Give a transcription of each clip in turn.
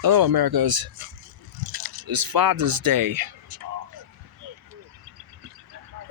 Hello, America. It's Father's Day,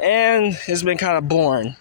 and it's been kind of boring.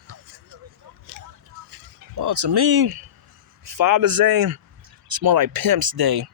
Well, to me, Father's Day, it's more like Pimp's Day,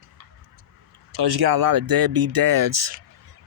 because you got a lot of deadbeat dads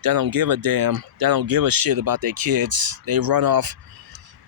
that don't give a damn, that don't give a shit about their kids. They run off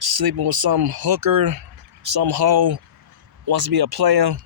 sleeping with some hooker, some hoe, wants to be a player,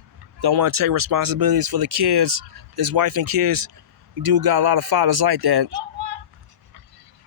don't want to take responsibilities for the kids, his wife and kids. You do got a lot of fathers like that.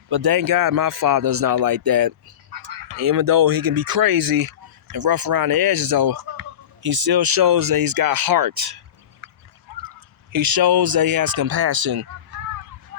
But thank God my father's not like that. Even though he can be crazy and rough around the edges, though, he still shows that he's got heart. He shows that he has compassion.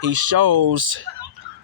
He shows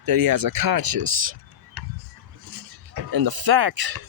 that he has a conscience. And the fact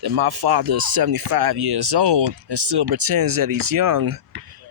that my father is 75 years old and still pretends that he's young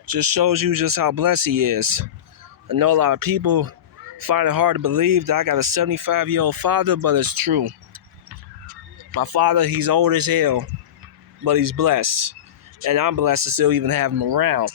just shows you just how blessed he is. I know a lot of people find it hard to believe that I got a 75-year-old father, but it's true. My father, he's old as hell, but he's blessed. And I'm blessed to still even have him around.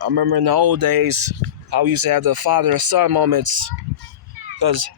I remember in the old days, how we used to have the father and son moments. Because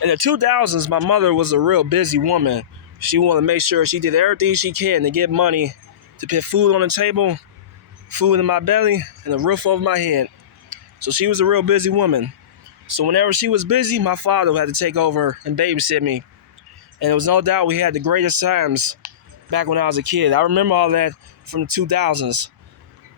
in the 2000s, my mother was a real busy woman. She wanted to make sure she did everything she can to get money to put food on the table, food in my belly, and a roof over my head. So she was a real busy woman. So whenever she was busy, my father had to take over and babysit me. And there was no doubt we had the greatest times back when I was a kid. I remember all that from the 2000s.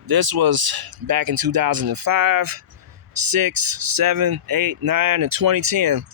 This was back in 2005, 6, 7, 8, 9, and 2010.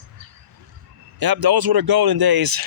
Yep, those were the golden days.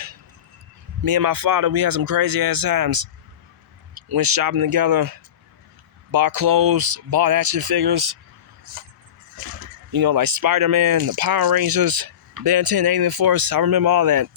Me and my father, we had some crazy ass times. Went shopping together, bought clothes, bought action figures. You know, like Spider-Man, the Power Rangers, Ben 10, Alien Force. I remember all that.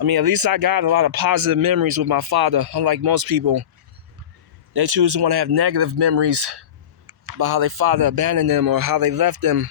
I mean, at least I got a lot of positive memories with my father, unlike most people. They choose to want to have negative memories about how their father abandoned them or how they left them.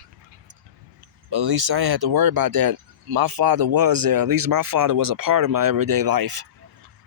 But at least I ain't had to worry about that. My father was there. At least my father was a part of my everyday life.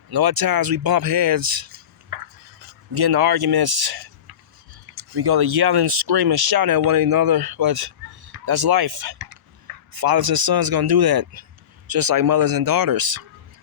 You know, at times we bump heads, get into arguments. We go to yelling, screaming, shouting at one another. But that's life. Fathers and sons gonna do that. Just like mothers and daughters.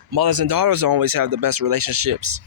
Mothers and daughters don't always have the best relationships.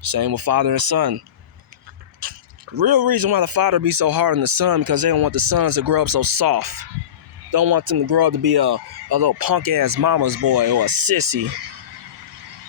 Same with father and son. The real reason why the father be so hard on the son because they don't want the sons to grow up so soft. Don't want them to grow up to be a little punk-ass mama's boy or a sissy.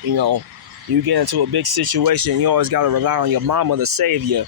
You know, you get into a big situation, you always got to rely on your mama to save you.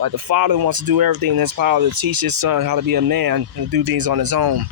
Like the father wants to do everything in his power to teach his son how to be a man and do things on his own.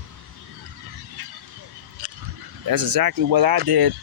That's exactly what I did.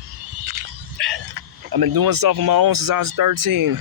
I've been doing stuff on my own since I was 13.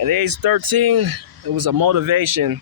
At age 13, it was a motivation.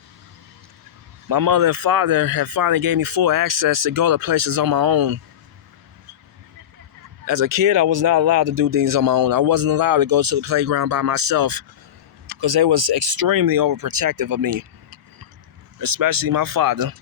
My mother and father had finally gave me full access to go to places on my own. As a kid, I was not allowed to do things on my own. I wasn't allowed to go to the playground by myself because they was extremely overprotective of me, especially my father.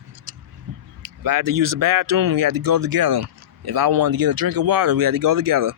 If I had to use the bathroom, we had to go together. If I wanted to get a drink of water, we had to go together.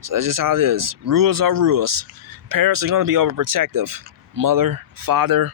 So that's just how it is. Rules are rules. Parents are going to be overprotective. Mother, father,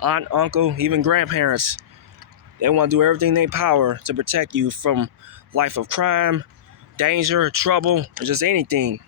aunt, uncle, even grandparents. They want to do everything in their power to protect you from life of crime, danger, trouble, or just anything.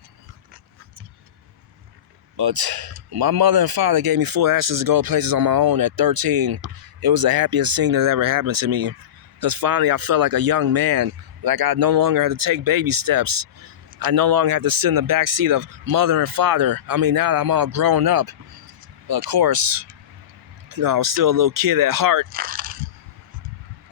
But my mother and father gave me full access to go places on my own at 13. It was the happiest thing that ever happened to me. Because finally I felt like a young man. Like I no longer had to take baby steps. I no longer had to sit in the backseat of mother and father. I mean, now that I'm all grown up. But of course, you know, I was still a little kid at heart.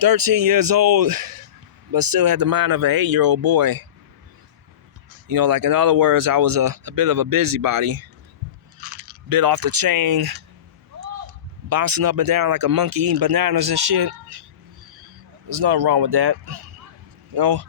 13 years old, but still had the mind of an 8-year-old boy. You know, like in other words, I was a bit of a busybody. Bit off the chain, bouncing up and down like a monkey eating bananas and shit. There's nothing wrong with that. You know,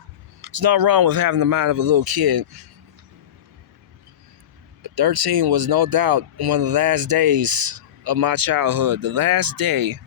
there's nothing wrong with having the mind of a little kid. But 13 was no doubt one of the last days of my childhood. The last day.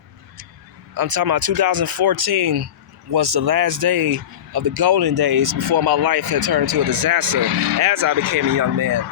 I'm talking about 2014 was the last day of the golden days before my life had turned into a disaster as I became a young man.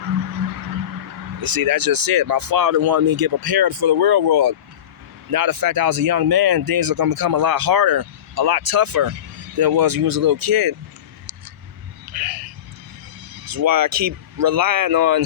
But see, that's just it. My father wanted me to get prepared for the real world. Now the fact that I was a young man, things are going to become a lot harder, a lot tougher than it was when you was a little kid. That's why I keep relying on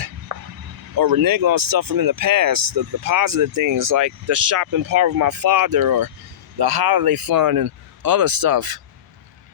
or reneging on stuff from in the past, the positive things like the shopping part with my father or the holiday fun and other stuff.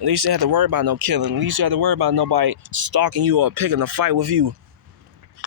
At least you didn't have to worry about no killing. At least you had to worry about nobody stalking you or picking a fight with you.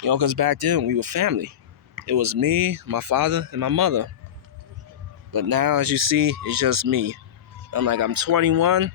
You know, because back then we were family. It was me, my father, and my mother. But now, as you see, it's just me. I'm 21,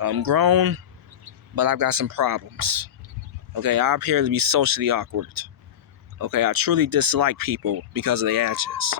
I'm grown, but I've got some problems. Okay, I appear to be socially awkward. Okay, I truly dislike people because of their actions.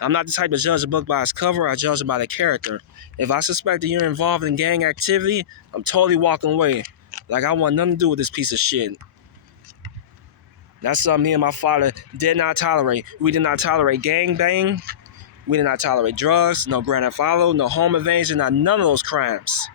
I'm not the type to judge a book by its cover, I judge it by the character. If I suspect that you're involved in gang activity, I'm totally walking away. Like I want nothing to do with this piece of shit. That's something me and my father did not tolerate. We did not tolerate gang bang. We did not tolerate drugs, no grand and follow, no home invasion, not none of those crimes.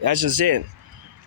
That's just it.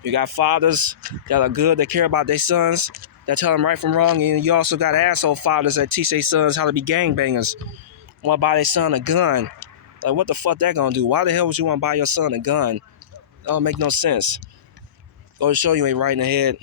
You got fathers that are good, that care about their sons, that tell them right from wrong, and you also got asshole fathers that teach their sons how to be gangbangers. Want to buy their son a gun. Like, what the fuck that gonna do? Why the hell would you want to buy your son a gun? That don't make no sense. Go to show you ain't right in the head.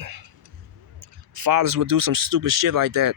Fathers would do some stupid shit like that.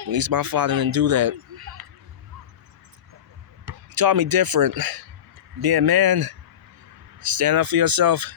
At least my father didn't do that. He taught me different. Be a man, stand up for yourself,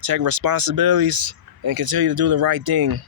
take responsibilities, and continue to do the right thing.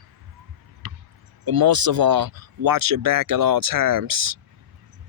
But most of all, watch your back at all times.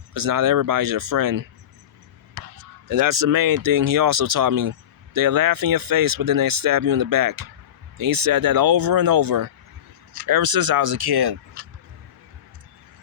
Because not everybody's your friend. And that's the main thing he also taught me. They laugh in your face, but then they stab you in the back. And he said that over and over, ever since I was a kid.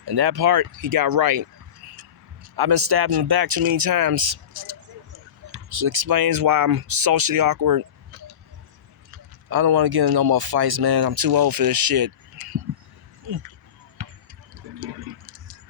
And that part, he got right. I've been stabbed in the back too many times. So it explains why I'm socially awkward. I don't want to get in no more fights, man. I'm too old for this shit.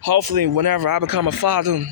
Hopefully, whenever I become a father,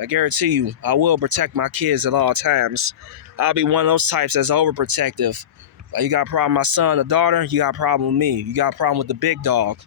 I guarantee you, I will protect my kids at all times. I'll be one of those types that's overprotective. Like, you got a problem with my son or daughter, you got a problem with me. You got a problem with the big dog.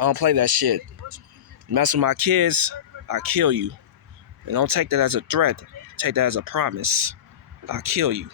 I don't play that shit. Mess with my kids, I kill you. And don't take that as a threat. Take that as a promise. I'll kill you.